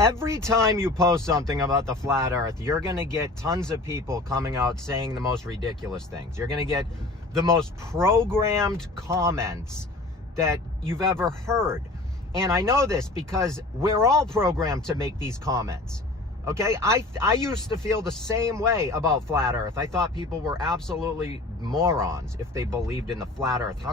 Every time you post something about the flat earth, you're going to get tons of people coming out saying the most ridiculous things. You're going to get the most programmed comments that you've ever heard. And I know this because we're all programmed to make these comments. Okay, I used to feel the same way about flat earth. I thought people were absolutely morons if they believed in the flat earth. How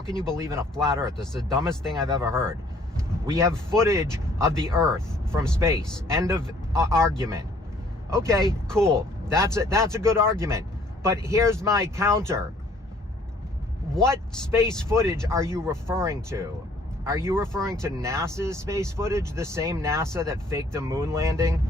can you believe in a flat earth? This is the dumbest thing I've ever heard. We have footage of the earth from space. End of argument. Okay, cool. That's a good argument. But here's my counter. What space footage are you referring to? Are you referring to NASA's space footage? The same NASA that faked a moon landing?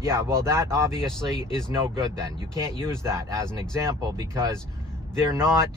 Yeah, well, that obviously is no good then. You can't use that as an example because they're not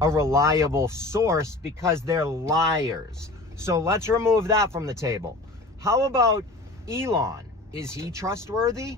a reliable source because they're liars. So let's remove that from the table. How about Elon? Is he trustworthy?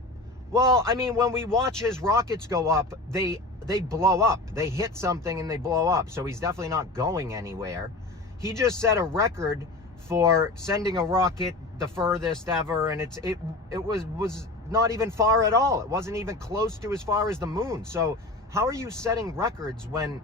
Well, I mean, when we watch his rockets go up, they blow up. They hit something and they blow up. So he's definitely not going anywhere. He just set a record for sending a rocket the furthest ever, and it was not even far at all. It wasn't even close to as far as the moon. So how are you setting records when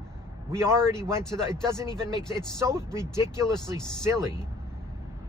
we already went to the... It doesn't even make... It's so ridiculously silly.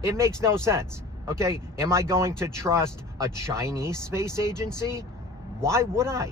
It makes no sense. Okay, am I going to trust a Chinese space agency? Why would I?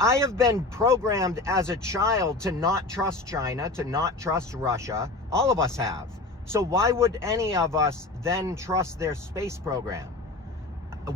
I have been programmed as a child to not trust China, to not trust Russia. All of us have. So why would any of us then trust their space program?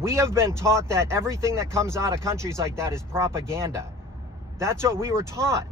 We have been taught that everything that comes out of countries like that is propaganda. That's what we were taught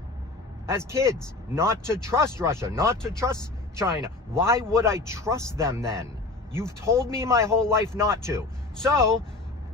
as kids. Not to trust Russia, not to trust China. Why would I trust them then? You've told me my whole life not to. So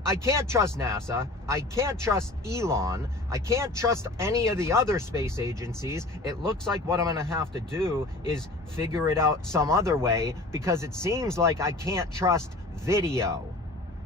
I can't trust NASA. I can't trust Elon. I can't trust any of the other space agencies. It looks like what I'm going to have to do is figure it out some other way because it seems like I can't trust video.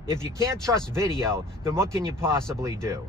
If you can't trust video, then what can you possibly do?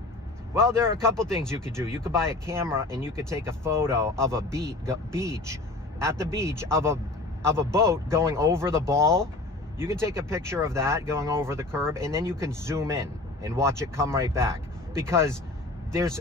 Well, there are a couple things you could do. You could buy a camera and you could take a photo of a beach at the beach of a boat going over the ball. You can take a picture of that going over the curb, and then you can zoom in and watch it come right back. Because there's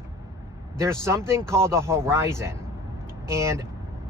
something called a horizon, and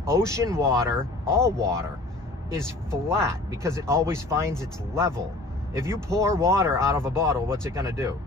ocean water, all water, is flat because it always finds its level. If you pour water out of a bottle, what's it going to do?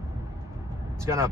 It's going to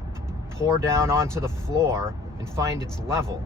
pour down onto the floor and find its level.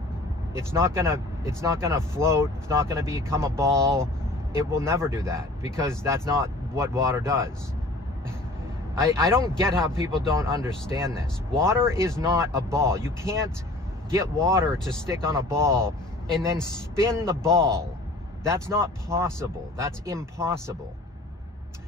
It's not going to float. It's not going to become a ball. It will never do that because that's not what water does. I don't get how people don't understand this. Water is not a ball. You can't get water to stick on a ball and then spin the ball. That's not possible. That's impossible.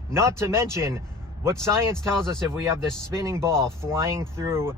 Not to mention what science tells us, if we have this spinning ball flying through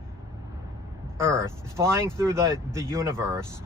Earth, flying through the universe,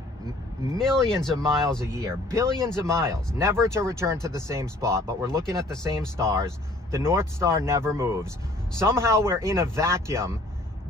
millions of miles a year, billions of miles, never to return to the same spot, but we're looking at the same stars. The North Star never moves. Somehow we're in a vacuum,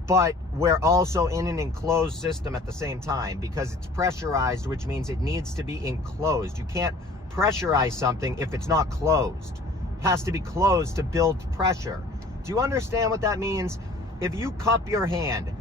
but we're also in an enclosed system at the same time because it's pressurized, which means it needs to be enclosed. You can't pressurize something if it's not closed. It has to be closed to build pressure. Do you understand what that means? If you cup your hand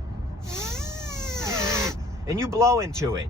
and you blow into it,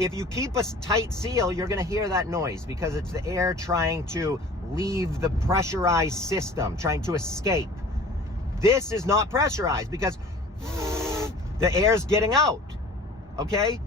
if you keep a tight seal, you're going to hear that noise because it's the air trying to leave the pressurized system, trying to escape. This is not pressurized because the air's getting out, okay?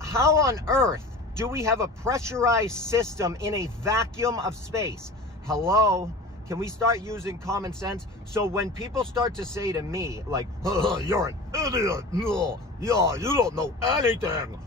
How on earth do we have a pressurized system in a vacuum of space? Hello? Can we start using common sense? So when people start to say to me, like, you're an idiot, yeah, you don't know anything.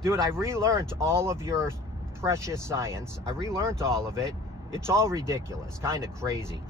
Dude, I relearned all of your precious science. I relearned all of it. It's all ridiculous, kind of crazy.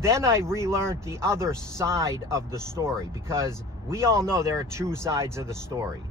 Then I relearned the other side of the story because we all know there are two sides of the story.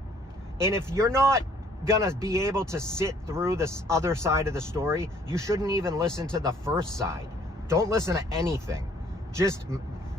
And if you're not gonna be able to sit through this other side of the story, you shouldn't even listen to the first side. Don't listen to anything. Just,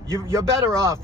you're better off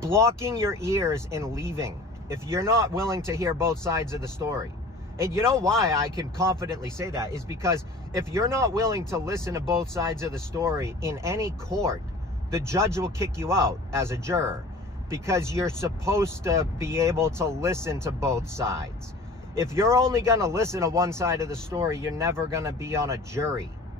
blocking your ears and leaving if you're not willing to hear both sides of the story. And you know why I can confidently say that is because if you're not willing to listen to both sides of the story in any court, the judge will kick you out as a juror, because you're supposed to be able to listen to both sides. If you're only going to listen to one side of the story, you're never going to be on a jury.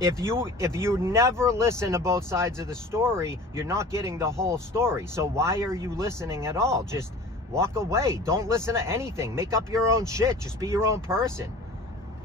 If you never listen to both sides of the story, you're not getting the whole story. So why are you listening at all? Just walk away. Don't listen to anything. Make up your own shit. Just be your own person.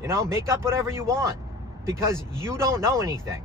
You know, make up whatever you want, because you don't know anything.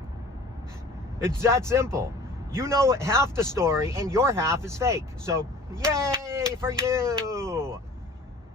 It's that simple. You know half the story and your half is fake. So yay for you.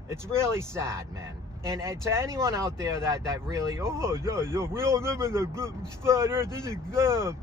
It's really sad, man. And to anyone out there that really, oh, yeah, we don't live in the flat earth, this is dumb.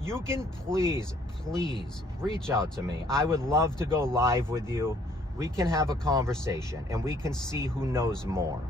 You can please reach out to me. I would love to go live with you. We can have a conversation and we can see who knows more.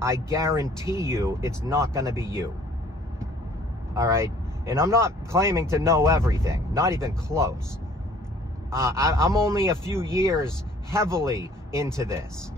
I guarantee you it's not going to be you. All right? And I'm not claiming to know everything, not even close. I'm only a few years heavily into this.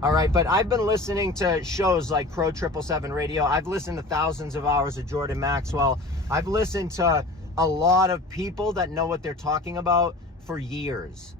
All right, but I've been listening to shows like Crow 777 Radio. I've listened to thousands of hours of Jordan Maxwell. I've listened to a lot of people that know what they're talking about for years.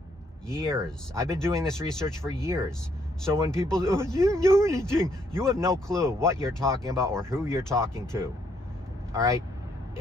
I've been doing this research for years. So when people, oh, you know anything, you have no clue what you're talking about or who you're talking to. All right,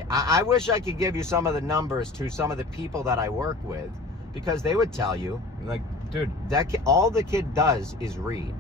I wish I could give you some of the numbers to some of the people that I work with, because they would tell you, like, dude, all the kid does is read.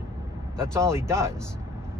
That's all he does,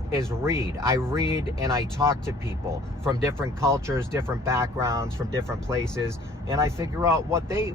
is read. I read and I talk to people from different cultures, different backgrounds, from different places, and I figure out what they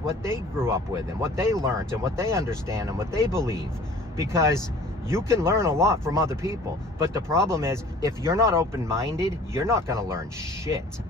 grew up with and what they learned and what they understand and what they believe. Because you can learn a lot from other people, but the problem is, if you're not open-minded, you're not going to learn shit,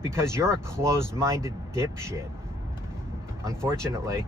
because you're a closed-minded dipshit, unfortunately.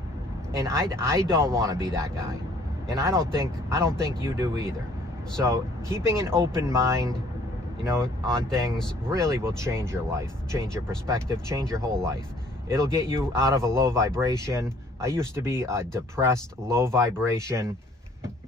And I don't want to be that guy, and I don't think you do either. So keeping an open mind, you know, on things really will change your life, change your perspective, change your whole life. It'll get you out of a low vibration. I used to be a depressed, low vibration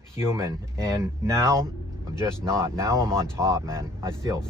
human, and now I'm just not. Now I'm on top, man. I feel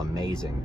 amazing.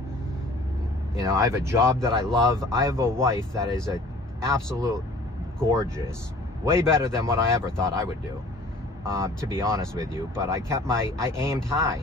You know, I have a job that I love. I have a wife that is an absolute gorgeous, way better than what I ever thought I would do, to be honest with you. But I aimed high,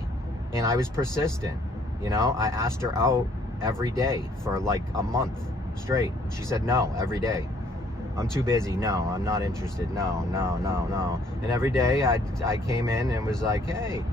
and I was persistent. You know, I asked her out every day for like a month straight. She said no every day. I'm too busy. No, I'm not interested. No. And every day I came in and was like, hey,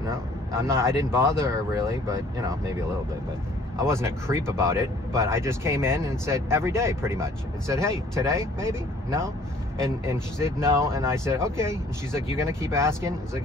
no, I didn't bother her really, but you know, maybe a little bit, but I wasn't a creep about it. But I just came in and said every day pretty much, and said, hey, today maybe? No. And she said no, and I said okay. And she's like, you gonna keep asking? I was like,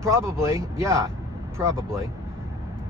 probably, yeah, probably.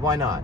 Why not?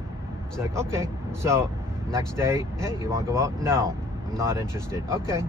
She's like, okay. So next day, hey, you want to go out? No, I'm not interested. Okay,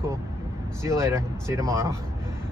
cool. See you later. See you tomorrow.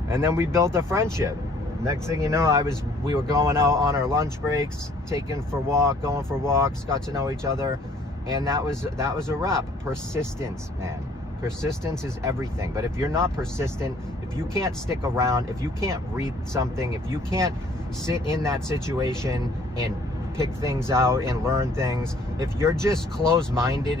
And then we built a friendship. Next thing you know, we were going out on our lunch breaks, going for walks, got to know each other, and that was a wrap. Persistence, man. Persistence is everything. But if you're not persistent, if you can't stick around, if you can't read something, if you can't sit in that situation and pick things out and learn things, if you're just closed-minded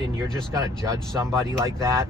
and you're just gonna judge somebody like that,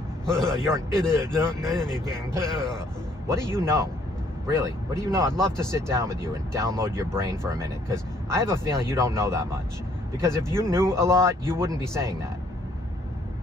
you're an idiot, don't know anything. What do you know? Really, what do you know? I'd love to sit down with you and download your brain for a minute, because I have a feeling you don't know that much. Because if you knew a lot, you wouldn't be saying that.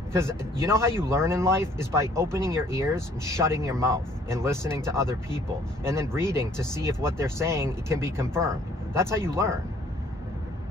Because you know how you learn in life is by opening your ears and shutting your mouth and listening to other people and then reading to see if what they're saying it can be confirmed. That's how you learn.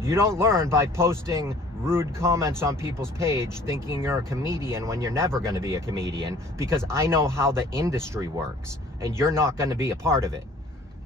You don't learn by posting rude comments on people's page thinking you're a comedian when you're never going to be a comedian, because I know how the industry works and you're not going to be a part of it,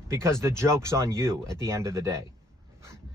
because the joke's on you at the end of the day.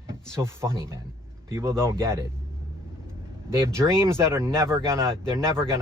It's so funny, man. People don't get it. They have dreams that they're never gonna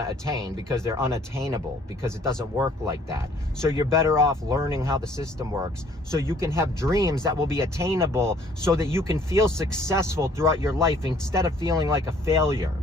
attain, because they're unattainable, because it doesn't work like that. So you're better off learning how the system works, so you can have dreams that will be attainable, so that you can feel successful throughout your life instead of feeling like a failure.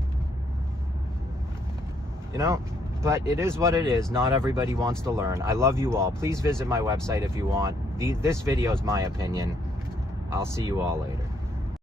You know, But it is what it is. Not everybody wants to learn. I love you all. Please visit my website if you want. This video is my opinion. I'll see you all later.